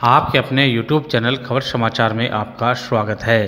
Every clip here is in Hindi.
आपके अपने YouTube चैनल खबर समाचार में आपका स्वागत है।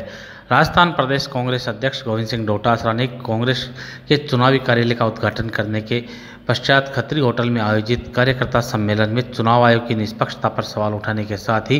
राजस्थान प्रदेश कांग्रेस अध्यक्ष गोविंद सिंह डोटासरा ने कांग्रेस के चुनावी कार्यालय का उद्घाटन करने के पश्चात खत्री होटल में आयोजित कार्यकर्ता सम्मेलन में चुनाव आयोग की निष्पक्षता पर सवाल उठाने के साथ ही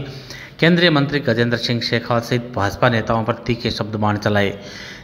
केंद्रीय मंत्री गजेंद्र सिंह शेखावत सहित भाजपा नेताओं पर तीखे शब्द बाण चलाए।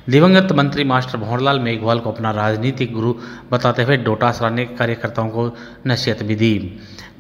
दिवंगत मंत्री मास्टर भंवरलाल मेघवाल को अपना राजनीतिक गुरु बताते हुए डोटासरा ने कार्यकर्ताओं को नसीहत भी दी।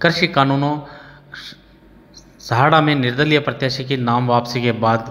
कृषि कानूनों, सहाड़ा में निर्दलीय प्रत्याशी की नाम वापसी के बाद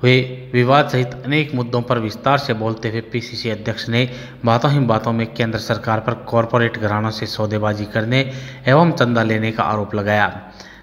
हुए विवाद सहित अनेक मुद्दों पर विस्तार से बोलते हुए पीसीसी अध्यक्ष ने बातों ही बातों में केंद्र सरकार पर कॉरपोरेट घरानों से सौदेबाजी करने एवं चंदा लेने का आरोप लगाया।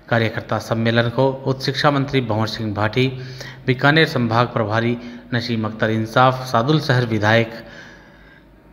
कार्यकर्ता सम्मेलन को उच्च शिक्षा मंत्री भंवर सिंह भाटी, बीकानेर संभाग प्रभारी नसीम अख्तर इंसाफ, सादुल शहर विधायक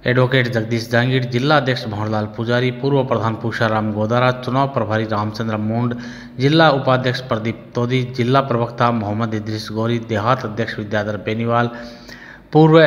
एडवोकेट जगदीश जांगीर, जिला अध्यक्ष भंवरलाल पुजारी, पूर्व प्रधान पूषाराम गोदारा, चुनाव प्रभारी रामचंद्र मुंड, जिला उपाध्यक्ष प्रदीप तोदी, जिला प्रवक्ता मोहम्मद इद्रिस गौरी, देहात अध्यक्ष विद्याधर बेनीवाल, पूर्व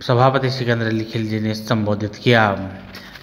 सभापति सिकंदर अली खिलजी ने संबोधित किया।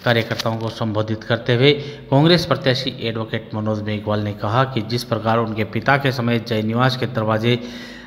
कार्यकर्ताओं को संबोधित करते हुए कांग्रेस प्रत्याशी एडवोकेट मनोज मेघवाल ने कहा कि जिस प्रकार उनके पिता के समय जय निवास के दरवाजे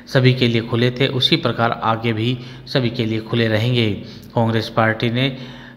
सभी के लिए खुले थे, उसी प्रकार आगे भी सभी के लिए खुले रहेंगे। कांग्रेस पार्टी ने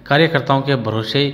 कार्यकर्ताओं के भरोसे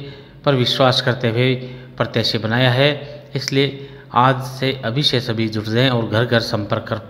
पर विश्वास करते हुए प्रत्याशी बनाया है, इसलिए आज से अभी से सभी जुट जाएं और घर घर संपर्क कर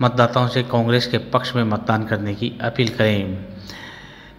मतदाताओं से कांग्रेस के पक्ष में मतदान करने की अपील करें।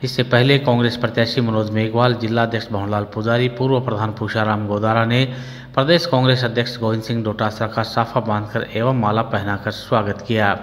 इससे पहले कांग्रेस प्रत्याशी मनोज मेघवाल, जिला अध्यक्ष भंवरलाल पुजारी, पूर्व प्रधान पूषाराम गोदारा ने प्रदेश कांग्रेस अध्यक्ष गोविंद सिंह डोटासरा का साफा बांधकर एवं माला पहनाकर स्वागत किया।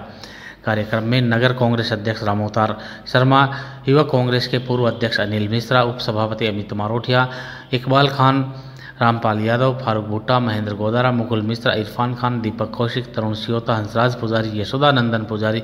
कार्यक्रम में नगर कांग्रेस अध्यक्ष रामोतार शर्मा, युवा कांग्रेस के पूर्व अध्यक्ष अनिल मिश्रा, उप सभापति अमित मारोठिया, इकबाल खान, रामपाल यादव, फारूक भुट्टा, महेंद्र गोदारा, मुकुल मिश्रा, इरफान खान, दीपक कौशिक, तरुण सियोता, हंसराज पुजारी, यशोदानंदन पुजारी,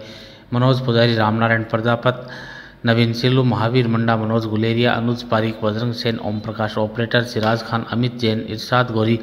मनोज पुजारी, रामनारायण प्रजापत, नवीन सिल्लू, महावीर मंडा, मनोज गुलेरिया, अनुज पारिक, बजरंग सेन, ओम प्रकाश ऑपरेटर, सिराज खान, अमित जैन, इरशाद गौरी,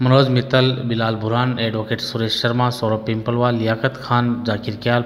मनोज मित्तल, बिलाल बुरहान, एडवोकेट सुरेश शर्मा, सौरभ पिंपलवाल, लियाकत खान, जाकिर क्याल,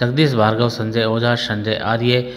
जगदीश भार्गव, संजय ओझा, संजय आर्य,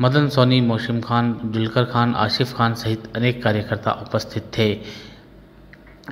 मदन सोनी, मौसिम खान, जुलकर खान, आशिफ खान सहित अनेक कार्यकर्ता उपस्थित थे।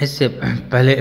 इससे पहले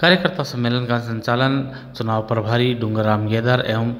कार्यकर्ता सम्मेलन का संचालन चुनाव प्रभारी डूंगरराम गेदर एवं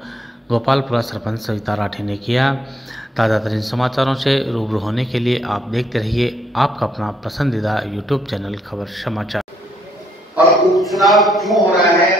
गोपालपुरा सरपंच सविता राठी ने किया। ताज़ा तरीन समाचारों से रूबरू होने के लिए आप देखते रहिए आपका अपना पसंदीदा यूट्यूब चैनल खबर समाचार। और उपचुनाव क्यों हो रहा है,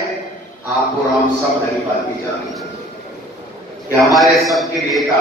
आपको हम सब नई बात भी जाननी चाहिए कि हमारे सबके नेता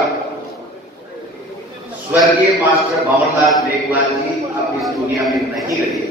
स्वर्गीय मास्टर भंवरलाल मेघवाल जी अब इस दुनिया में नहीं रहे।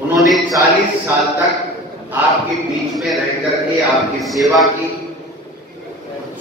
उन्होंने 40 साल तक आपके बीच में रह करके आपकी सेवा की,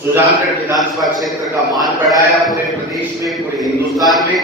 सुजानगढ़ विधानसभा क्षेत्र का मान बढ़ाया पूरे प्रदेश में, पूरे हिंदुस्तान में,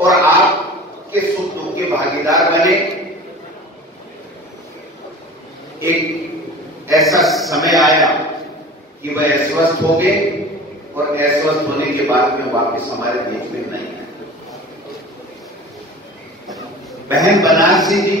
और आपके सुख दुख के भागीदार बने। एक ऐसा समय आया कि वह अस्वस्थ हो गए और अस्वस्थ होने के बाद में वापस हमारे बीच में नहीं है। बहन बनारसी जी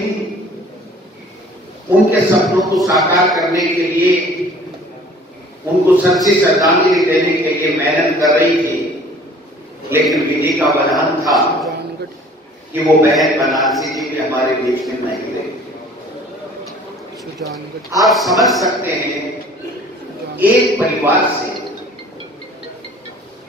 उनके सपनों को साकार करने के लिए, उनको सच्ची श्रद्धांजलि देने के लिए मेहनत कर रही थी, लेकिन विधि का वरदान था कि वो बहन बनारसी जी भी हमारे बीच में नहीं रही। आप समझ सकते हैं, एक परिवार से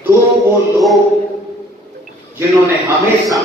दो वो लोग जिन्होंने हमेशा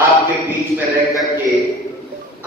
आपके बीच में रह करके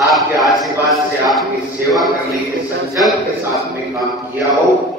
आपके आशीर्वाद से आपकी सेवा करने के संकल्प के साथ में काम किया हो,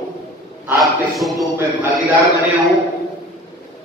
आपके सुख दुख में भागीदार बने हो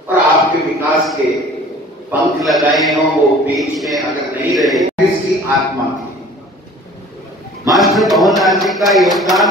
और आपके विकास के पंख लगाए हो, वो बीच में अगर नहीं रहे, इसकी आत्मा थी। मास्टर भंवरलाल जी का योगदान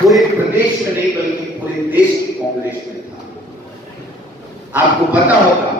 पूरे प्रदेश में नहीं बल्कि पूरे देश की कांग्रेस में था। आपको पता होगा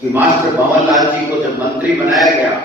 कि मास्टर भंवरलाल जी को जब मंत्री बनाया गया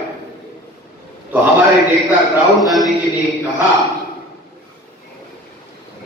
तो हमारे नेता राहुल गांधी जी ने कहा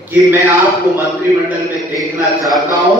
कि मैं आपको मंत्रिमंडल में देखना चाहता हूं,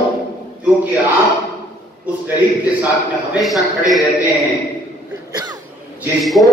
क्योंकि आप उस गरीब के साथ में हमेशा खड़े रहते हैं जिसको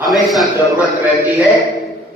हमेशा जरूरत रहती है।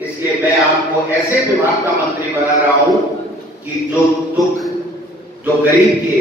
इसलिए मैं आपको ऐसे विभाग का मंत्री बना रहा हूं कि जो दुख, जो गरीब के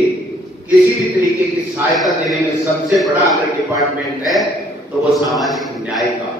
किसी भी तरीके की सहायता देने में सबसे बड़ा अगर डिपार्टमेंट है तो वो सामाजिक न्याय का,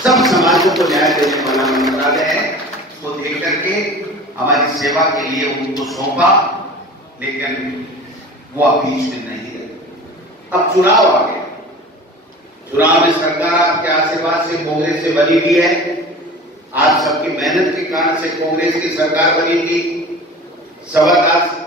सब समाजों को न्याय देने वाला मंत्रालय है। उसको देख करके हमारी सेवा के लिए उनको सौंपा, लेकिन वो अब बीच में नहीं रहे। अब चुनाव आ गया, चुनाव में सरकार आपके आशीर्वाद से कांग्रेस से बनी हुई है। आप सबकी मेहनत के कारण से कांग्रेस की सरकार बनी थी।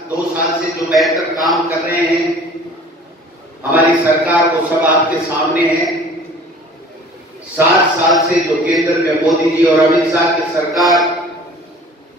2 साल से जो बेहतर काम कर रहे हैं हमारी सरकार, वो सब आपके सामने है। 7 साल से जो केंद्र में मोदी जी और अमित शाह की सरकार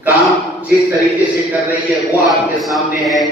काम जिस तरीके से कर रही है वो आपके सामने है।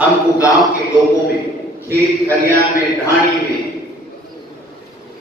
हमको गांव के लोगों में, खेत खलियान में, ढाणी में,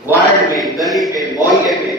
वार्ड में, गली में, मोहल्ले में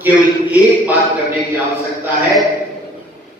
केवल एक बात करने की आवश्यकता है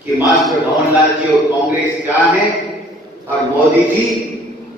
कि मास्टर भवनलाल जी और कांग्रेस क्या है और मोदी जी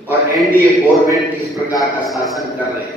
और एनडीए गवर्नमेंट किस प्रकार का शासन कर रहे हैं।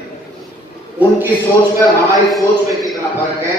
उनकी सोच में हमारी सोच में कितना फर्क है,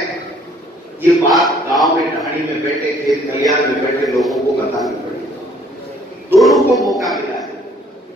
ये बात गांव में, ढाणी में बैठे, खेत खलियान में बैठे लोगों को बतानी पड़ेगी। दोनों को मौका मिला है।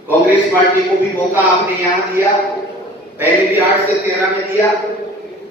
कांग्रेस पार्टी को भी मौका आपने यहां दिया, पहले भी 8 से 13 में दिया,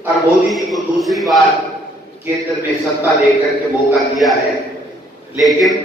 और मोदी जी को दूसरी बार केंद्र में सत्ता लेकर के मौका दिया है। लेकिन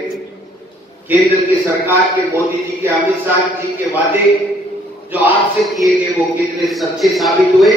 केंद्र की सरकार के, मोदी जी के, अमित शाह जी के वादे जो आपसे किए गए वो कितने सच्चे साबित हुए।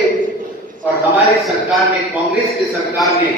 और हमारी सरकार ने, कांग्रेस की सरकार ने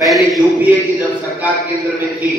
पहले यूपीए की जब सरकार केंद्र में थी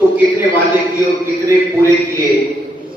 तो कितने वादे किए और कितने पूरे किए।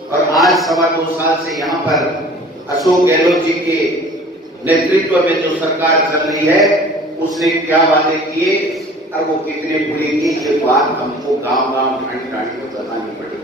और आज 2.25 साल से यहाँ पर अशोक गहलोत जी के नेतृत्व में जो सरकार चल रही है उसने क्या वादे किए और वो कितने पूरे किए, ये बात हमको गांव-गांव, ढाणी-ढाणी को बतानी पड़ेगी।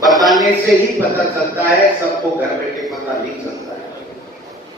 बताने से ही पता चलता है, सबको घर बैठे पता नहीं चलता है।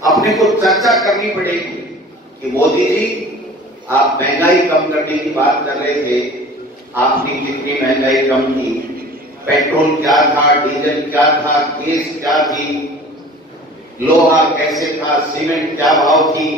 अपने को चर्चा करनी पड़ेगी कि मोदी जी आप महंगाई कम करने की बात कर रहे थे, आपने कितनी महंगाई कम की, पेट्रोल क्या था, डीजल क्या था, गैस क्या थी, लोहा कैसे था, सीमेंट क्या भाव थी,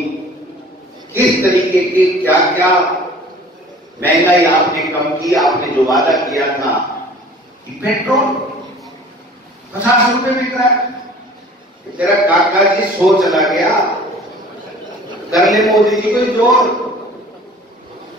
किस तरीके की क्या क्या महंगाई आपने कम की। आपने जो वादा किया था कि पेट्रोल 50 रुपए बिक रहा है, तेरा काका जी सो चला गया, कर ले मोदी जी को जोर।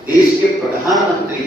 देश के प्रधानमंत्री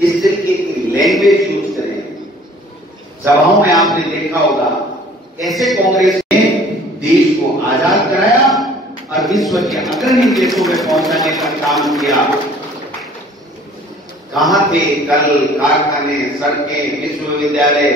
इस तरीके की लैंग्वेज यूज करें। सभाओं में आपने देखा होगा ऐसे कांग्रेस ने देश को आजाद कराया और विश्व के अग्रणी देशों में पहुंचाने का काम किया। कहां थे कल कारखाने, सड़कें, विश्वविद्यालय,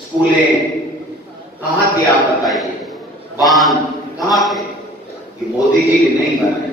स्कूलें, कहां थे आप बताइए, बांध कहां थे? ये मोदी जी ने नहीं बनाए,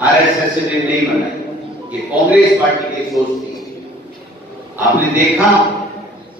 आरएसएस ने नहीं बनाए, ये कांग्रेस पार्टी की सोच थी। आपने देखा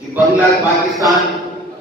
कि पाकिस्तान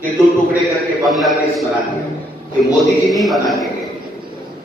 के 2 टुकड़े करके बांग्लादेश बना दिया, ये मोदी जी नहीं बना के गए।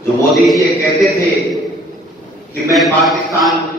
जो मोदी जी ये कहते थे कि मैं पाकिस्तान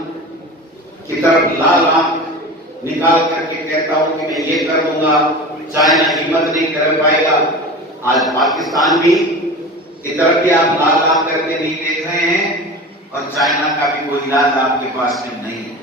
की तरफ लाल आंख निकाल करके कहता हूं कि मैं ये कर दूंगा, चाइना हिम्मत नहीं कर पाएगा। आज पाकिस्तान भी की तरफ भी आप लाल आंख करके नहीं देख रहे हैं और चाइना का भी कोई इलाज आपके पास में नहीं है।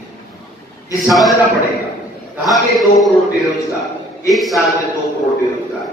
ये समझना पड़ेगा। कहां गए 2 करोड़ बेरोजगार? 1 साल में 2 करोड़ बेरोजगार,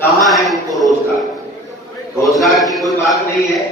कहां है उनको रोजगार? रोजगार की कोई बात नहीं है,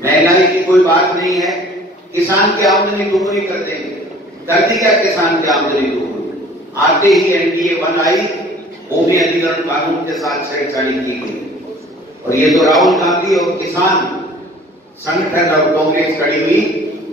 महंगाई की कोई बात नहीं है। किसान की आमदनी दोगुनी कर देंगे, कर दी क्या किसान की आमदनी दोगुनी? आते ही एनडीए 1 आई, भूमि अधिग्रहण कानून के साथ छेड़छाड़ी की गई। और ये तो राहुल गांधी और किसान संगठन और कांग्रेस खड़ी हुई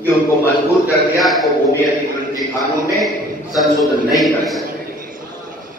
कि उनको मजबूर कर दिया तो भूमि अधिग्रहण के कानून में संशोधन नहीं कर सकते।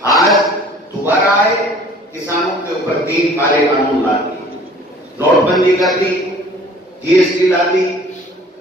आज दोबारा आए, किसानों के ऊपर 3 काले कानून ला दिए, नोटबंदी कर दी, जीएसटी ला दी,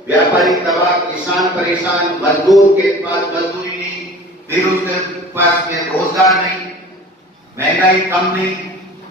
व्यापारी तबाह, किसान परेशान, मजदूर के पास मजदूरी नहीं, बेरोजगार के पास में रोजगार नहीं, महंगाई कम नहीं।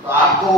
तो आपको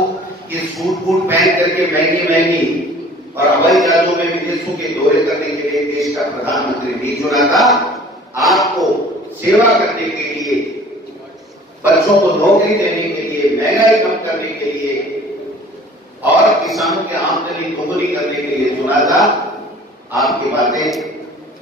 ये सूट बूट पहन करके महंगी और हवाई जहाजों में विदेशों के दौरे करने के लिए देश का प्रधानमंत्री नहीं चुना था। आपको सेवा करने के लिए, बच्चों को नौकरी देने के लिए, महंगाई कम करने के लिए और किसानों की आमदनी दोगुनी करने के लिए चुना था। आपकी बातें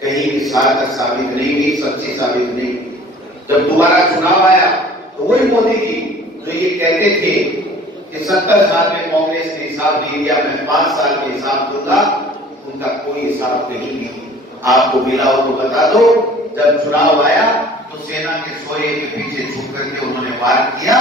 कहीं भी सार्थक साबित नहीं हुई, सच्ची साबित नहीं। जब दोबारा चुनाव आया तो वही मोदी जी जो ये कहते थे कि 70 साल में कांग्रेस ने हिसाब नहीं दिया, मैं 5 साल के हिसाब दूंगा, उनका कोई हिसाब नहीं दिया। आपको मिला हो तो बता दो। जब चुनाव आया तो सेना के सोए के पीछे छुप करके उन्होंने वार किया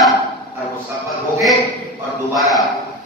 और वो सफल हो गए और दोबारा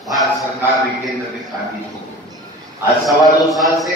भारत सरकार में केंद्र में काबिज हो गई। आज 2.25 साल से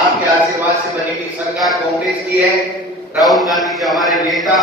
आपके आशीर्वाद से बनी हुई सरकार कांग्रेस की है। राहुल गांधी जी हमारे नेता,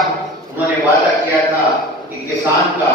उन्होंने वादा किया था कि किसान का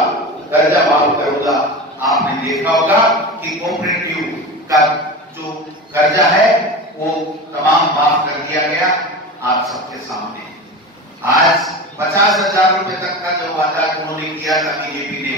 कर्जा माफ करूंगा। आपने देखा होगा कि कोऑपरेटिव का जो कर्जा है वो तमाम माफ कर दिया गया आप सबके सामने। आज 50,000 रुपए तक का जो वादा उन्होंने किया था बीजेपी ने,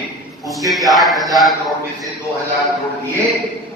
उसके लिए 8,000 करोड़ में से 2,000 करोड़ दिए,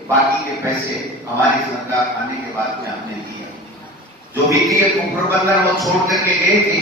बाकी के पैसे हमारी सरकार आने के बाद में हमने दिया। जो वित्तीय प्रबंधन वो छोड़ करके गए थे,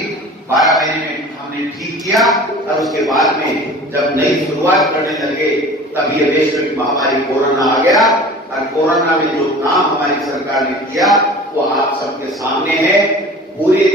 12 महीने में हमने ठीक किया और उसके बाद में जब नई शुरुआत करने लगे तब ये वैश्विक महामारी कोरोना आ गया और कोरोना में जो काम हमारी सरकार ने किया वो आप सबके सामने है। पूरे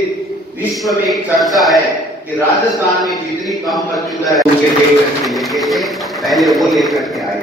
विश्व में एक चर्चा है कि राजस्थान में जितनी कम मृत्यु दर है उनके लेके थे, पहले वो लेकर के आए।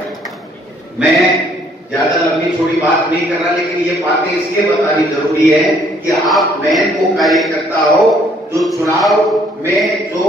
मैं ज्यादा लंबी छोटी बात नहीं कर रहा, लेकिन ये बातें इसलिए बतानी जरूरी है कि आप मैन वो कार्यकर्ता हो जो चुनाव में जो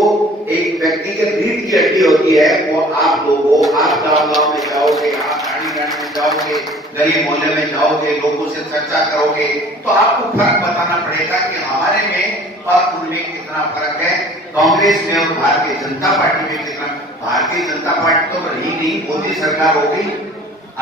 एक व्यक्ति के रीढ़ की हड्डी होती है वो आप लोग हो। आप गांव में जाओगे, आप गाड़ी में जाओगे, गली मोहल्ले में जाओगे, लोगों से चर्चा करोगे तो आपको फर्क बताना पड़ेगा कि हमारे में और उनमें कितना फर्क है, कांग्रेस में और भारतीय जनता पार्टी में कितना। भारतीय जनता पार्टी तो रही नहीं, मोदी सरकार हो गई।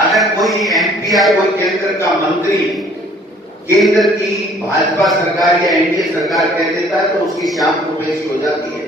अगर कोई एमपी या कोई केंद्र का मंत्री केंद्र की भाजपा सरकार या एनडीए सरकार कह देता है तो उसकी शाम को पेश हो जाती है,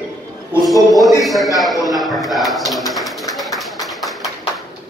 उसको मोदी सरकार बोलना पड़ता है। आप समझ सकते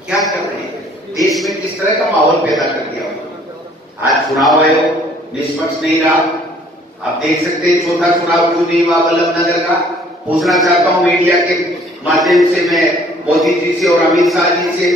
क्या कर रहे हैं, देश में किस तरह का माहौल पैदा कर दिया होगा। आज चुनाव आयोग निष्पक्ष नहीं रहा, आप देख सकते हैं चौथा चुनाव क्यों नहीं हुआ वल्लभनगर का। पूछना चाहता हूं मीडिया के माध्यम से, मैं मोदी जी से और अमित शाह जी से,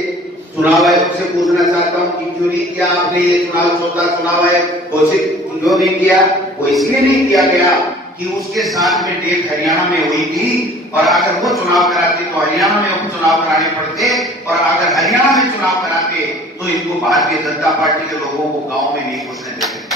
चुनाव आयोग से पूछना चाहता हूं कि क्यों नहीं किया आपने ये चुनाव, चौथा चुनाव आयोग घोषित क्यों नहीं किया। वो इसलिए नहीं किया गया कि उसके साथ में डेट हरियाणा में हुई थी और अगर वो चुनाव कराते तो हरियाणा में उपचुनाव कराने पड़ते और अगर हरियाणा में चुनाव कराते तो इनको भारतीय जनता पार्टी के लोगों को गांव में नहीं घुसने देते।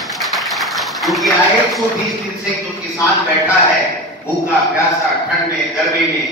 क्योंकि 120 दिन से जो किसान बैठा है भूखा प्यासा, ठंड में, गर्मी में,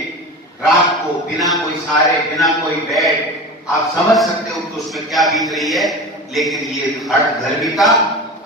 रात को बिना कोई सहारे, बिना कोई बेड, आप समझ सकते हो कि उसमें क्या बीत रही है। लेकिन ये हर घर बीता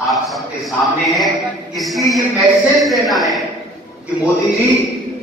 आप सबके सामने है। इसलिए ये मैसेज देना है कि मोदी जी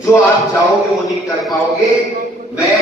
जो आप चाहोगे वो नहीं कर पाओगे। मैं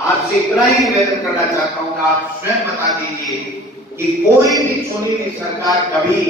आपसे इतना ही निवेदन करना चाहता हूं कि आप स्वयं बता दीजिए कि कोई भी चुनी हुई सरकार कभी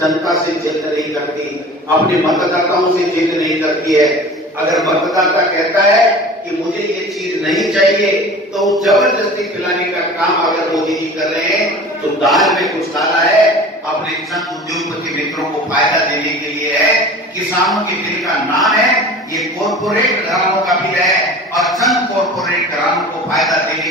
जनता से जिद नहीं करती, अपने मतदाताओं से जिद नहीं करती है। अगर मतदाता कहता है कि मुझे ये चीज नहीं चाहिए तो जबरदस्ती पिलाने का काम अगर मोदी जी कर रहे हैं तो दाल में कुछ डाला है, अपने चंद उद्योगपति मित्रों को फायदा देने के लिए है। किसानों के बिल का नाम है, ये कॉर्पोरेट घरानों का बिल है और चंद कॉर्पोरेट घरानों को फायदा देने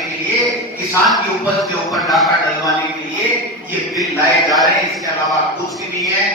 के लिए, किसान की उपज के ऊपर डाका डलवाने के लिए ये बिल लाए जा रहे हैं। इसके अलावा कुछ भी नहीं है।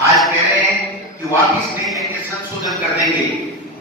आज कह रहे हैं कि वापिस नहीं लेंगे, संशोधन कर देंगे।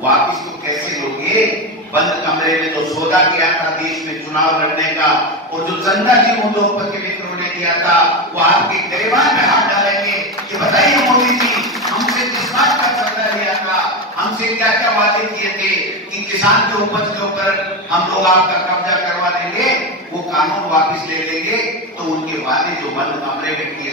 वापिस तो कैसे लोगे? बंद कमरे में जो सौदा किया था देश में चुनाव लड़ने का और जो चंदा जी उद्योगपति मित्रों ने दिया था वो आपके गिरबान में हाथ डालेंगे कि बताइए मोदी जी हमसे किस बात का चंदा लिया था, हमसे क्या क्या वादे किए थे कि किसान के उपज के ऊपर हम लोग आपका कब्जा करवा देंगे, वो कानून वापिस ले लेंगे। तो उनके वादे जो बंद कमरे में किए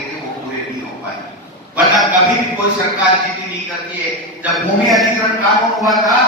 थे वो पूरे नहीं हो पाए। वरना कभी भी कोई सरकार जीती नहीं करती है। जब भूमि अधिग्रहण कानून हुआ था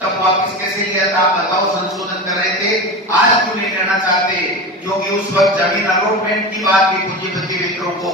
तब वापिस कैसे लिया था आप बताओ, संशोधन कर रहे थे। आज क्यों नहीं लेना चाहते? क्योंकि उस वक्त जमीन अलॉटमेंट की बात की पूंजीपति मित्रों को,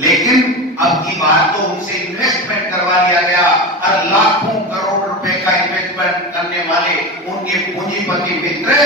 लेकिन अब की बात तो उनसे इन्वेस्टमेंट करवा लिया गया और लाखों करोड़ रुपए का इन्वेस्टमेंट करने वाले उनके पूंजीपति मित्र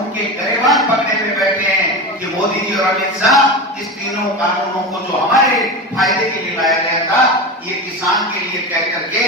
उनके गिरबान पकड़े में बैठे हैं कि मोदी जी और अमित शाह इस तीनों कानूनों को जो हमारे फायदे के लिए लाया गया था ये किसान के लिए कह करके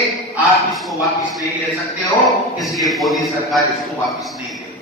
आप इसको वापिस नहीं ले सकते हो, इसलिए मोदी सरकार इसको वापिस नहीं ले।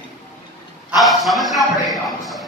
आप समझना पड़ेगा हम सब।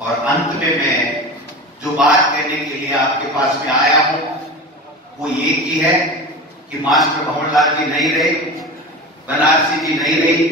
और अंत में मैं जो बात कहने के लिए आपके पास में आया हूं वो एक ही है कि कि मास्टर भंवरलाल जी नहीं रहे, बनारसी जी नहीं रही।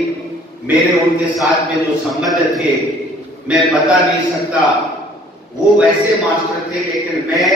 मेरे उनके साथ में जो संबंध थे मैं बता नहीं सकता। वो वैसे मास्टर थे, लेकिन मैं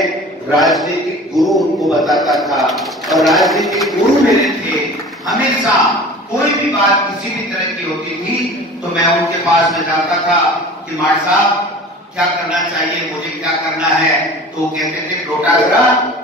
राजनीतिक गुरु उनको बताता था और राजनीतिक गुरु मेरे थे। हमेशा कोई भी बात किसी भी तरह की होती थी तो मैं उनके पास में जाता था कि मास्टर साहब क्या करना चाहिए, मुझे क्या करना है। तो वो कहते थे डोटासरा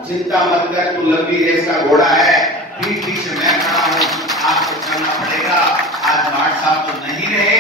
चिंता मत कर, तू लंबी रेस का घोड़ा है, पीठ पीछे मैं खड़ा हूं, आपको चलना पड़ेगा। आज मास्टर साहब तो नहीं रहे,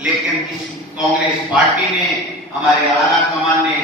लेकिन इस कांग्रेस पार्टी ने, हमारे आला कमान ने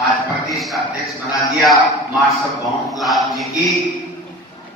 आज प्रदेश का अध्यक्ष बना दिया। मास्टर भंवरलाल जी की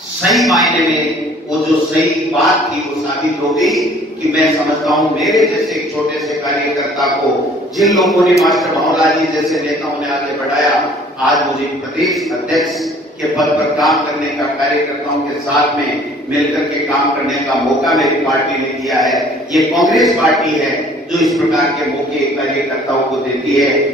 सही मायने में वो जो सही बात थी वो साबित हो गई कि मैं समझता हूं मेरे जैसे एक छोटे से कार्यकर्ता को जिन लोगों ने मास्टर भंवरलाल जी जैसे नेताओं ने आगे बढ़ाया, आज मुझे प्रदेश अध्यक्ष के पद पर काम करने का, कार्यकर्ताओं के साथ में मिलकर के काम करने का मौका मेरी पार्टी ने दिया है। ये कांग्रेस पार्टी है जो इस प्रकार के मौके कार्यकर्ताओं को देती है।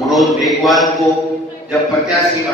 मनोज मेघवाल को जब प्रत्याशी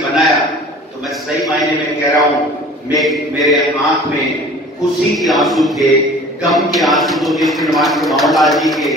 बनाया तो मैं सही मायने में कह रहा हूं, मेरे आंख में खुशी के आंसू थे, गम के आंसू। तो जिस दिन मास्टर भंवरलाल जी के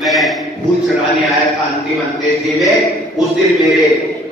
मैं फूल चढ़ाने आया था अंतिम अंत्येष्टि में, उस दिन मेरे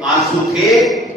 आंसू थे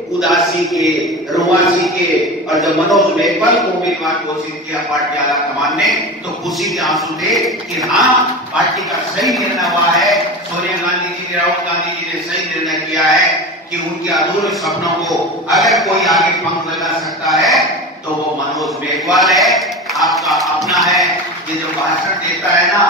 उदासी के, रुआसी के। और जब मनोज मेघवाल को उम्मीदवार घोषित किया पार्टी आला कमान ने, तो खुशी के आंसू थे कि हाँ, पार्टी का सही निर्णय हुआ है। सोनिया गांधी जी ने, राहुल गांधी जी ने सही निर्णय किया है कि उनके अधूरे सपनों को अगर कोई आगे पंख लगा सकता है तो वो मनोज मेघवाल है, आपका अपना है। ये जो भाषण देता है ना,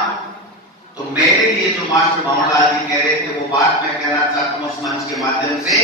तो मेरे लिए जो मास्टर भंवरलाल जी कह रहे थे वो बात मैं कहना चाहता हूं उस मंच के माध्यम से।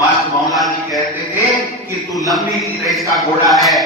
मास्टर भंवरलाल जी कहते थे कि तू लंबी रेस का घोड़ा है,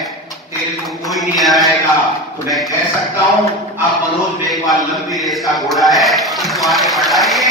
तेरे को कोई नहीं हराएगा। तो मैं कह सकता हूं आप मनोज मेघवाल लंबी रेस का घोड़ा है, इसको आगे बढ़ाइए।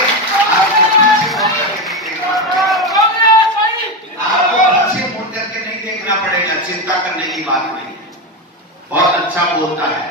आपको पीछे मुड़ करके नहीं देखना पड़ेगा, आपको पीछे मुड़ करके नहीं देखना पड़ेगा, चिंता करने की बात नहीं। बहुत अच्छा बोलता है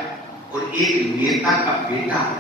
और एक नेता का बेटा है,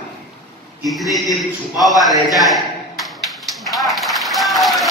इतने दिन छुपा हुआ रह जाए,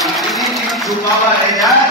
इतने दिन छुपा हुआ रह जाए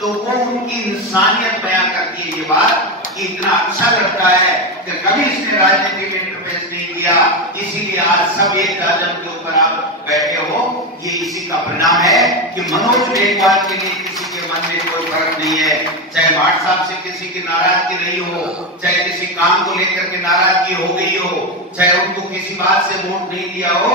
तो वो उनकी इंसानियत बयां करती है। ये बात कि इतना अच्छा लगता है कि कभी इसने राजनीति में इंटरफेस नहीं किया, इसीलिए आज सब एक दाजन के ऊपर आप बैठे हो। ये इसी का परिणाम है कि मनोज मेघवाल के लिए किसी के मन में कोई फर्क नहीं है। चाहे भाट साहब से किसी की नाराजगी रही हो, चाहे किसी काम को लेकर के नाराजगी हो गई हो, चाहे उनको किसी बात से वोट नहीं दिया हो,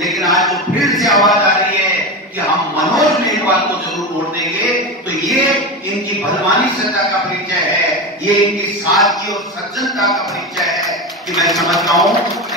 लेकिन आज जो फिर से आवाज आ रही है कि हम मनोज मेघवाल को जरूर वोट देंगे, तो ये इनकी भलवानी सत्ता का परिचय है, ये इनकी सादगी और सज्जनता का परिचय है। कि मैं समझता हूं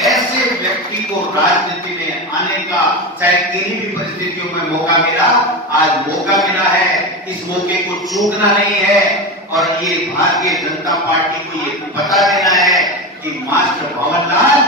ऐसे व्यक्ति को राजनीति में आने का चाहे किन्हीं भी परिस्थितियों में मौका मिला, आज मौका मिला है, इस मौके को चूकना नहीं है। और ये भारतीय जनता पार्टी को ये बता देना है कि मास्टर भंवरलाल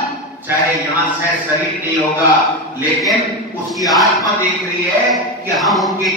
चाहे यहां से शरीर नहीं होगा, लेकिन उसकी आत्मा देख रही है कि हम उनके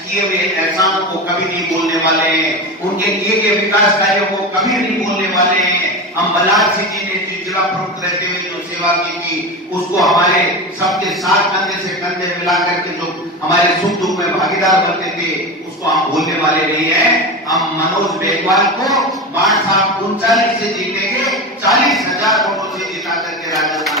किए हुए एहसानों को कभी नहीं बोलने वाले हैं, उनके किए गए विकास कार्यों को कभी नहीं बोलने वाले हैं। हम बनारसी जी ने जिला प्रमुख रहते हुए जो सेवा की थी, उसको हमारे सबके साथ कंधे से कंधे मिलाकर के जो हमारे सुख दुख में भागीदार बनते थे, उसको हम भूलने वाले नहीं है। हम मनोज मेघवाल को मान साहब 39 से जीतेंगे, 40,000 वोटों से जिता करके राजस्थान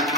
की।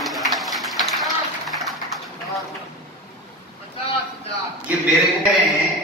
ये मेरे को कह रहे हैं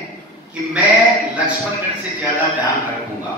कि मैं लक्ष्मणगढ़ से ज्यादा ध्यान रखूंगा।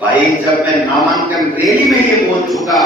भाई जब मैं नामांकन रैली में ये बोल चुका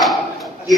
कि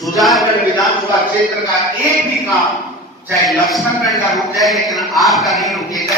सुजानगढ़ विधानसभा क्षेत्र का एक भी काम चाहे लक्ष्मणगढ़ का रुक जाए, लेकिन आपका नहीं रुकेगा।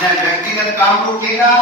न व्यक्तिगत काम रुकेगा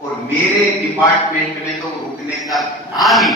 और मेरे डिपार्टमेंट में तो रुकने का ध्यान ही।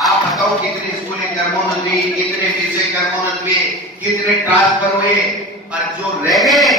आप बताओ कितने स्कूलें कर्मोन्नत हुई, कितने विषय कर्मोन्नत हुए, कितने ट्रांसफर हुए, और जो रह गए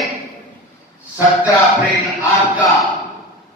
17 अप्रैल आपका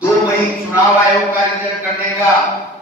2 मई चुनाव आयोग का रिजल्ट करने का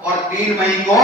और 3 मई को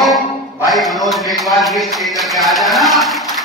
भाई मनोज मेघवाल लिस्ट लेकर के आ जाना।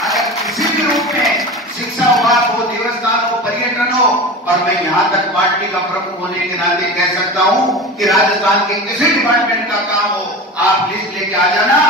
अगर किसी भी रूप में शिक्षा विभाग हो, देवस्थान हो, पर्यटन हो, और मैं यहां तक पार्टी का प्रमुख होने के नाते कह सकता हूं कि राजस्थान के किसी डिपार्टमेंट का काम हो, आप लिस्ट लेके आ जाना।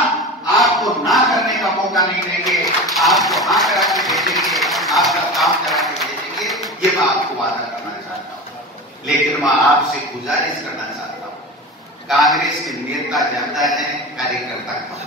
आपको ना करने का मौका नहीं देंगे, आपको हाँ करा के भेजेंगे, आपका काम करा के भेजेंगे। लेकिन मैं आपसे गुजारिश करना चाहता हूं, कांग्रेस के नेता ज्यादा है, कार्यकर्ता कम।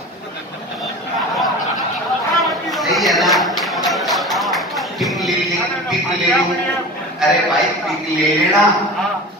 सही है ना? पिक ले लो, अरे भाई पिक ले लेना,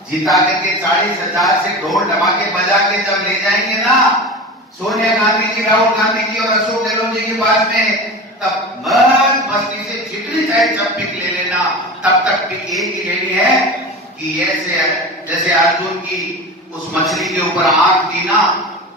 जिता करके 40,000 से ढोल धमाके बजा के जब ले जाएंगे ना सोनिया गांधी जी, राहुल गांधी जी और अशोक गहलोत जी के पास में, तब मस्ती से जितनी चाहे जब पिक ले लेना। तब तक पिक एक ही लेनी है कि ऐसे जैसे अर्जुन की उस मछली के ऊपर आंख थी ना,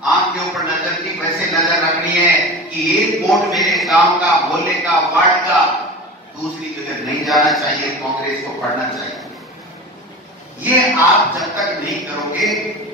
आंख के ऊपर नजर थी, वैसे नजर रखनी है कि एक वोट मेरे गांव का, मोहल्ले का, वार्ड का, दूसरी जगह नहीं जाना चाहिए, कांग्रेस को पढ़ना चाहिए। ये आप जब तक नहीं करोगे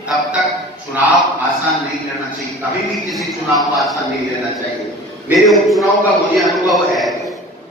तब तक चुनाव आसान नहीं करना चाहिए, कभी भी किसी चुनाव को आसान नहीं लेना चाहिए। मेरे उपचुनाव का मुझे अनुभव है।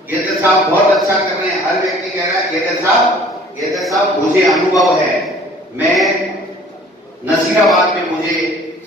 गेदर साहब बहुत अच्छा कर रहे हैं, हर व्यक्ति कह रहा है गेदर साहब मुझे अनुभव है। मैं नसीराबाद में मुझे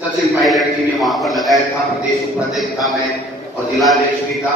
सचिन पायलट जी ने वहां पर लगाया था, प्रदेश उपाध्यक्ष था मैं और जिला अध्यक्ष भी था।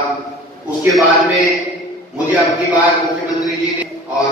उसके बाद में मुझे अब की बार मुख्यमंत्री जी ने और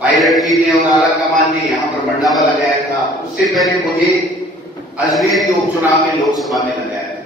पायलट जी ने और आला कमान ने यहाँ पर मंडावा लगाया था। उससे पहले मुझे अजमेर के उपचुनाव में लोकसभा में लगाया था।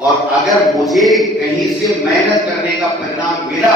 और अगर मुझे कहीं से मेहनत करने का परिणाम मिला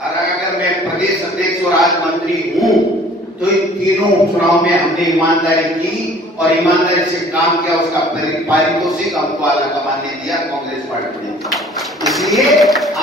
और अगर मैं प्रदेश अध्यक्ष और आज मंत्री हूं, तो इन तीनों उपचुनाव में हमने ईमानदारी की और ईमानदारी से काम किया। उसका पारितोषिक हमको आला कमान ने दिया, कांग्रेस पार्टी ने दिया। इसलिए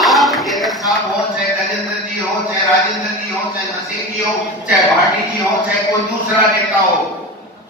आप गेदर साहब हो, चाहे गजेंद्र जी हो, चाहे राजेंद्र जी हो, चाहे नसीम जी हो, चाहे भाटी जी हो, चाहे कोई दूसरा नेता हो,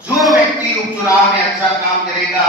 जो व्यक्ति उपचुनाव में अच्छा काम करेगा,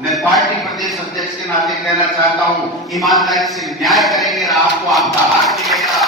मैं पार्टी प्रदेश अध्यक्ष के नाते कहना चाहता हूं, ईमानदारी से न्याय करेंगे, आपको आपका हक मिलेगा।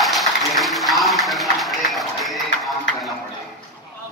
लेकिन काम करना पड़ेगा, भाई काम करना पड़ेगा।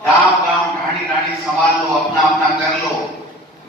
गांव ढाणी संभाल लो, अपना कर लो।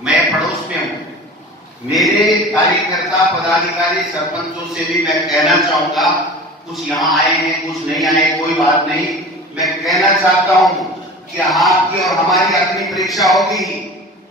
मैं पड़ोस में हूं, मेरे कार्यकर्ता पदाधिकारी सरपंचों से भी मैं कहना चाहूंगा, कुछ यहाँ आए हैं कुछ नहीं आए, कोई बात नहीं। मैं कहना चाहता हूं कि आपकी और हमारी अग्नि परीक्षा होगी,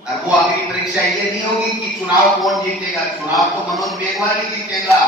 और वो अग्नि परीक्षा ये नहीं होगी कि चुनाव कौन जीतेगा। चुनाव तो मनोज मेघवाल ही जीतेगा,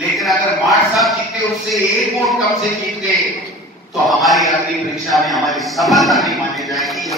लेकिन अगर माठ साहब जीते उससे एक वोट कम से जीत गए तो हमारी अग्नि परीक्षा में हमारी सफलता नहीं मानी जाएगी। ये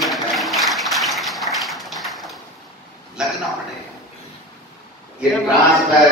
लगना पड़ेगा। ये ट्रांसफर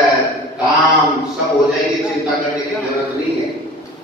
काम सब हो जाएगी, चिंता करने की जरूरत नहीं है।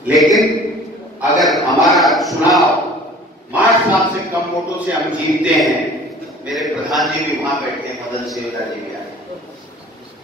लेकिन अगर हमारा चुनाव मार्च साहब से कम वोटों से हम जीतते हैं, मेरे प्रधान जी भी वहां बैठे हैं, मदन सेवदा जी भी आए,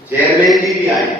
चेयरमैन जी भी आए,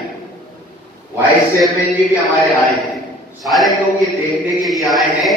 वाइस चेयरमैन जी भी हमारे आए हैं, सारे लोग ये देखने के लिए आए हैं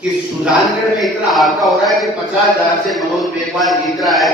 कि सुजानगढ़ में इतना हादसा हो रहा है कि 50,000 से मनोज मेघवाल जीत रहा है,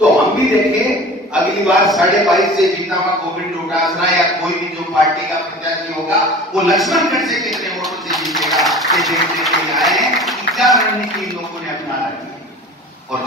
तो हम भी देखें अगली बार 22.5 से जीता हुआ गोविंद डोटासरा या कोई भी जो पार्टी का प्रत्याशी होगा वो लक्ष्मणगढ़ से कितने वोटों से जीतेगा, ये देखने के लिए आए हैं कि क्या रणनीति लोगों ने अपना रखी है। और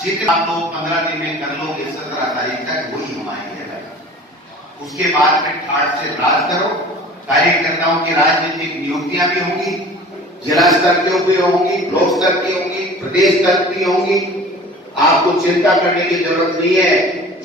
जितना आप लोग 15 दिन में कर लोगे 17 तारीख तक, वही हमारी जगह। उसके बाद में ठाट से राज करो, कार्यकर्ताओं की राजनीतिक नियुक्तियां भी होंगी, जिला स्तर के ऊपर होंगी, ब्लॉक स्तर की होंगी, प्रदेश स्तर की होंगी। आपको चिंता करने की जरूरत नहीं है।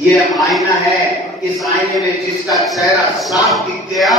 ये आईना है, इस आईने में जिसका चेहरा साफ दिख गया,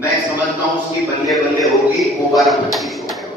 मैं समझता हूं उसकी बल्ले बल्ले होगी, वो 12-25 हो गया।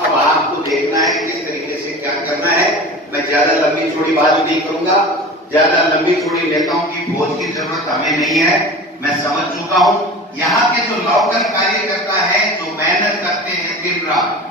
अब आपको देखना है किस तरीके से क्या करना है। मैं ज्यादा लंबी चौड़ी बात नहीं करूंगा, ज्यादा लंबी चौड़ी नेताओं की भोज की जरूरत हमें नहीं है। मैं समझ चुका हूं यहाँ के जो लोकल कार्यकर्ता है, जो मेहनत करते हैं दिन रात,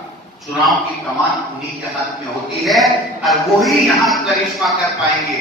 चुनाव की कमान उन्हीं के हाथ में होती है और वही यहाँ करिश्मा कर पाएंगे।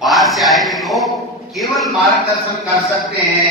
बाहर से आए हुए लोग केवल मार्गदर्शन कर सकते हैं,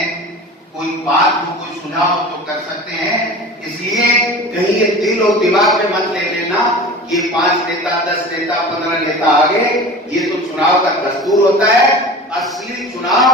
कोई बात हो, कोई सुझाव तो कर सकते हैं। इसलिए कहीं ये दिल और दिमाग में मत ले लेना ये 5 नेता, 10 नेता, 15 नेता आगे, ये तो चुनाव का दस्तूर होता है। असली चुनाव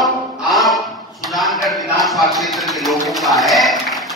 आप सुजानगढ़ विधानसभा क्षेत्र के लोगों का है।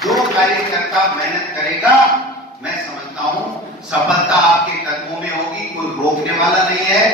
जो कार्यकर्ता मेहनत करेगा, मैं समझता हूं सफलता आपके कदमों में होगी, कोई रोकने वाला नहीं है।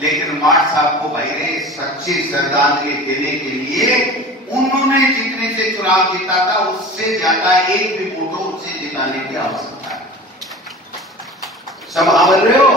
लेकिन माठ साहब को भाई ने सच्ची श्रद्धांजलि देने के लिए उन्होंने जितने से चुनाव जीता था उससे ज्यादा एक भी वोटों उनसे जिताने की आवश्यकता है। संभाल रहे हो?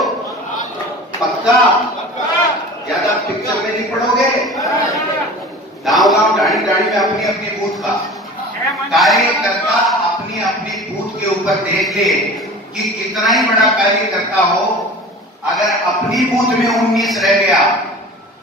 पक्का? ज्यादा पिक्चर में नहीं पड़ोगे? गांव गांव ढाणी ढाणी में अपनी अपनी बूथ का कार्यकर्ता अपनी के ऊपर देख ले कि कितना ही बड़ा कार्य करता हो, अगर अपनी बूथ में 19 रह गया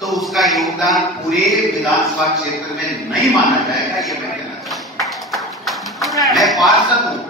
तो उसका योगदान पूरे विधानसभा क्षेत्र में नहीं माना जाएगा। ये मैं कहना चाहता हूं। मैं पार्षद हूं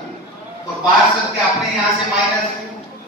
और पार्षद के अपने यहां से माइनस,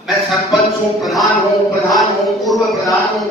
मैं सरपंच हूं, प्रधान हूं, पूर्व प्रधान हूं,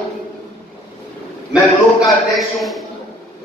मैं ब्लॉक का अध्यक्ष हूं,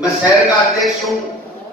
मैं शहर का अध्यक्ष हूं,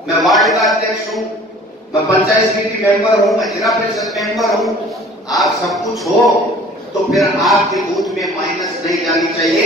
मैं वार्ड का अध्यक्ष हूं, मैं पंचायत समिति मेंबर हूं, मैं जिला परिषद मेंबर हूं। आप सब कुछ हो तो फिर आपके बूथ में माइनस नहीं जानी चाहिए।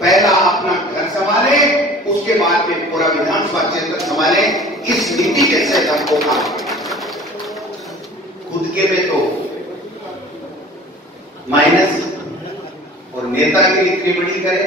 पहला अपना घर संभाले, उसके बाद में पूरा विधानसभा क्षेत्र संभाले। इस नीति के तहत हमको काम खुद के में तो माइनस और नेतागिरी इतनी बड़ी करे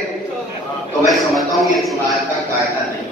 तो मैं समझता हूं ये चुनाव का कायदा नहीं,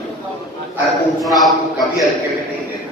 और उपचुनाव को कभी हल्के में नहीं लेना,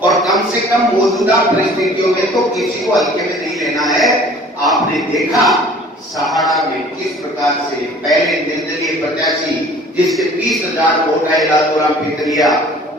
और कम से कम मौजूदा परिस्थितियों में तो किसी को हल्के में नहीं लेना है। आपने देखा सहाड़ा में किस प्रकार से पहले निर्दलीय प्रत्याशी जिसके 20,000 वोट आए लालूराम पितरिया,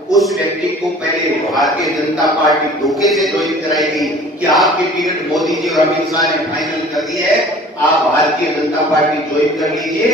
उस व्यक्ति को पहले भारतीय जनता पार्टी धोखे से ज्वाइन कराई गई कि आपकी टिकट मोदी जी और अमित शाह ने फाइनल कर दी है, आप भारतीय जनता पार्टी ज्वाइन कर लीजिए।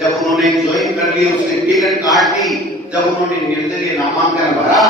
जब उन्होंने ज्वाइन कर ली, उसकी टिकट काट ली, जब उन्होंने निर्दलीय नामांकन भरा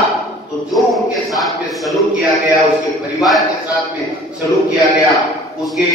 तो जो उनके साथ में सलूक किया गया, उसके परिवार के साथ में सलूक किया गया, उसके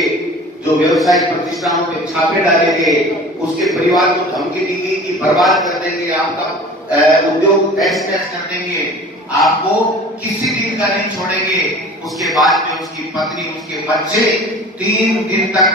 जो व्यवसायिक प्रतिष्ठानों पे छापे डाले गए, उसके परिवार को धमकी दी गई कि बर्बाद कर देंगे, आपका उद्योग तहस-नहस कर देंगे, आपको किसी दिन का नहीं छोड़ेंगे। उसके बाद में उसकी पत्नी, उसके बच्चे 3 दिन तक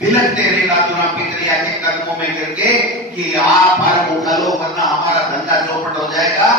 बिलखते रहे लालूराम पितरिया के कदमों में गिर के कि आप फार्म उठा लो वरना हमारा धंधा चौपट हो जाएगा,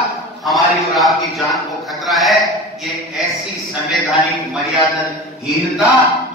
हमारी और आपकी जान को खतरा है। ये ऐसी संवैधानिक मर्यादाहीनता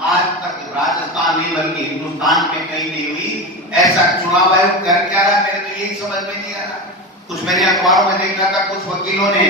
आज तक राजस्थान नहीं बल्कि हिंदुस्तान में कहीं नहीं हुई। ऐसा चुनाव आयोग कर क्या रहा, मेरे तो यही समझ में नहीं आ रहा। कुछ मैंने अखबारों में देखा था, कुछ वकीलों ने,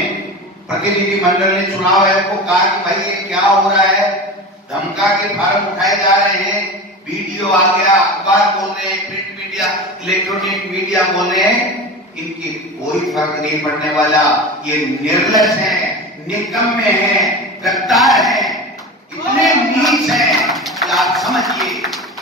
प्रतिनिधि मंडल ने चुनाव आयोग को कहा कि भाई ये क्या हो रहा है, धमका के फार्म उठाए जा रहे हैं, वीडियो आ गया, अखबार बोल रहे हैं, प्रिंट मीडिया, इलेक्ट्रॉनिक मीडिया बोल रहे हैं, इनकी कोई फर्क नहीं पड़ने वाला। ये निर्लज है, निकम्मे हैं, गद्दार हैं, इतने नीच हैं कि आप समझिए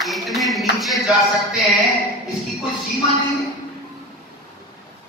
इतने नीचे जा सकते हैं, इसकी कोई सीमा नहीं है।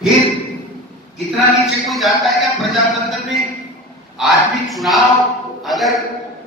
फिर इतना नीचे कोई जाता है क्या प्रजातंत्र में? आदमी चुनाव अगर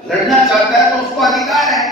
लड़ना चाहता है तो उसको अधिकार है,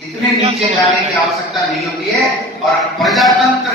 इतने नीचे जाने की आवश्यकता नहीं होती है। और प्रजातंत्र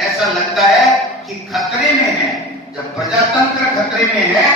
ऐसा लगता है कि खतरे में है। जब प्रजातंत्र खतरे में है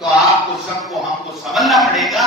तो आपको सबको हमको समझना पड़ेगा,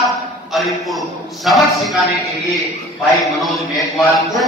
और इनको सबक सिखाने के लिए भाई मनोज मेघवाल को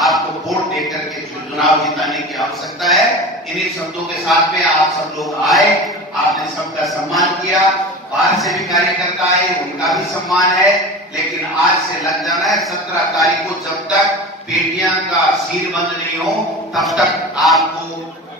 आपको वोट देकर के चुनाव जिताने की आवश्यकता है। इन्हीं शब्दों के साथ में आप सब लोग आए, आपने सबका सम्मान किया, बाहर से भी कार्यकर्ता आए, उनका भी सम्मान है, लेकिन आज से लग जाना है 17 तारीख को। जब तक पेटियां का सील बंद नहीं हो तब तक आपको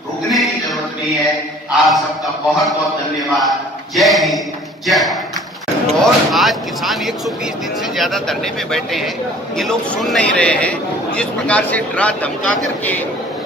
रुकने की जरूरत नहीं है। आप सबका बहुत बहुत धन्यवाद। जय हिंद, जय भारत। और आज किसान 120 दिन से ज्यादा धरने पे बैठे हैं, ये लोग सुन नहीं रहे हैं। जिस प्रकार से डरा धमका करके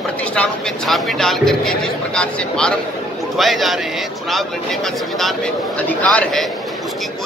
प्रतिष्ठानों पे छापे डाल करके जिस प्रकार से फार्म उठवाए जा रहे हैं, चुनाव लड़ने का संविधान में अधिकार है, उसकी इनको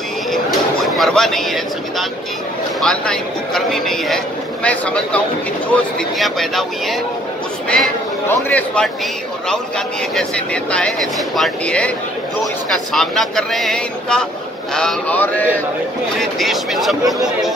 कोई परवाह नहीं है, संविधान की पालना इनको करनी नहीं है। मैं समझता हूँ कि जो स्थितियां पैदा हुई हैं उसमें कांग्रेस पार्टी और राहुल गांधी एक ऐसे नेता है, ऐसी पार्टी है जो इसका सामना कर रहे हैं इनका, और पूरे देश में सब लोगों को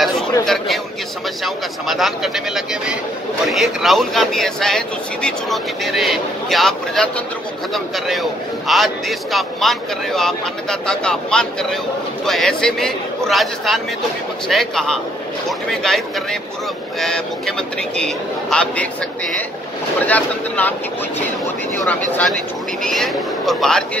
सुन करके उनकी समस्याओं का समाधान करने में लगे हुए हैं। और एक राहुल गांधी ऐसा है जो सीधी चुनौती दे रहे हैं कि आप प्रजातंत्र को खत्म कर रहे हो, आज देश का अपमान कर रहे हो, आप अन्नदाता का अपमान कर रहे हो। तो ऐसे में और राजस्थान में तो विपक्ष है कहाँ, कोर्ट में गायब कर रहे हैं पूर्व मुख्यमंत्री की। आप देख सकते हैं प्रजातंत्र नाम की कोई चीज मोदी जी और अमित शाह ने छोड़ी नहीं है। और भारतीय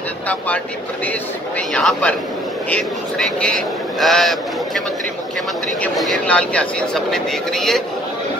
जनता पार्टी प्रदेश में यहाँ पर एक दूसरे के मुख्यमंत्री के मुंगेर लाल के हसीन सपने देख रही है,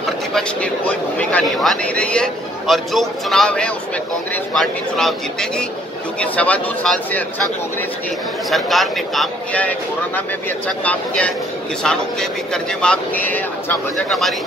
प्रतिपक्ष की कोई भूमिका निभा नहीं रही है। और जो उपचुनाव है उसमें कांग्रेस पार्टी चुनाव जीतेगी, क्योंकि 2.25 साल से अच्छा कांग्रेस की सरकार ने काम किया है। कोरोना में भी अच्छा काम किया है, किसानों के भी कर्जे माफ किए हैं, अच्छा बजट हमारी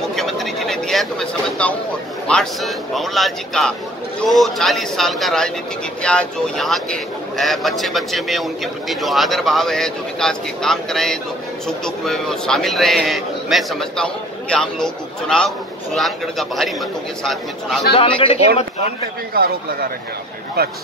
मुख्यमंत्री जी ने दिया है। तो मैं समझता हूँ मार्क्स भंवरलाल जी का जो 40 साल का राजनीतिक इतिहास, जो यहाँ के बच्चे बच्चे में उनके प्रति जो आदर भाव है, जो विकास के काम कर रहे हैं, जो सुख दुख में वो शामिल रहे हैं, मैं समझता हूँ कि हम लोग उपचुनाव सुजानगढ़ का भारी मतों के साथ में चुनाव फोन टैपिंग का आरोप लगा रहे हैं आप पे, विपक्ष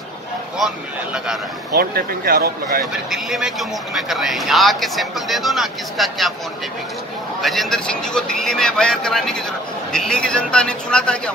कौन लगा रहा है? फोन टैपिंग के आरोप लगाए। तो फिर दिल्ली में क्यों मूर्ख में कर रहे हैं? यहाँ आके सैंपल दे दो ना, किसका क्या फोन टैपिंग है। गजेंद्र सिंह जी को दिल्ली में एफआईआर कराने की जरूरत, दिल्ली की जनता ने चुना था क्या?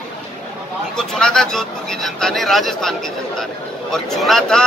उनको चुना था जोधपुर की जनता ने, राजस्थान की जनता ने, और चुना था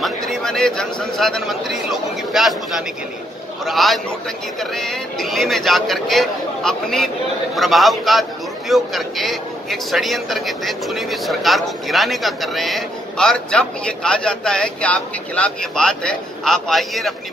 मंत्री बने, जन संसाधन मंत्री, लोगों की प्यास बुझाने के लिए। और आज नोटंकी कर रहे हैं, दिल्ली में जा करके अपनी प्रभाव का दुरुपयोग करके एक षड्यंत्र के तहत चुनी हुई सरकार को गिराने का कर रहे हैं। और जब ये कहा जाता है कि आपके खिलाफ ये बात है, आप आइए अपनी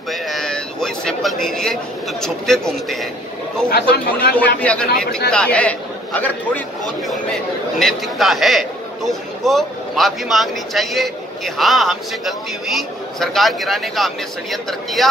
वही सैंपल दीजिए, तो छुपते घूमते हैं। तो उनको थोड़ी बहुत भी अगर नैतिकता है, अगर थोड़ी बहुत भी उनमें नैतिकता है, तो उनको माफी मांगनी चाहिए कि हाँ, हमसे गलती हुई, सरकार गिराने का हमने षड्यंत्र किया,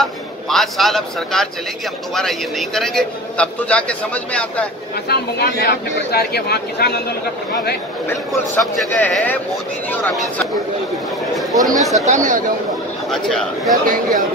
5 साल अब सरकार चलेगी, हम दोबारा ये नहीं करेंगे, तब तो जाके समझ में आता है। असम बंगाल में आपने प्रचार किया, वहाँ किसान आंदोलन का प्रभाव है? बिल्कुल सब जगह है। मोदी जी और अमित शाह। और मैं सत्ता में आ जाऊंगा। अच्छा, क्या कहेंगे आप?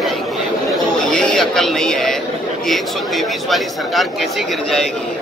कहेंगे उनको यही अकल नहीं है कि 123 वाली सरकार कैसे गिर जाएगी।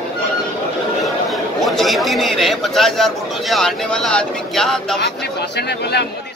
वो जीत ही नहीं रहे, 50,000 वोटों से हारने वाला आदमी क्या दावा आपने भाषण में बोला मोदी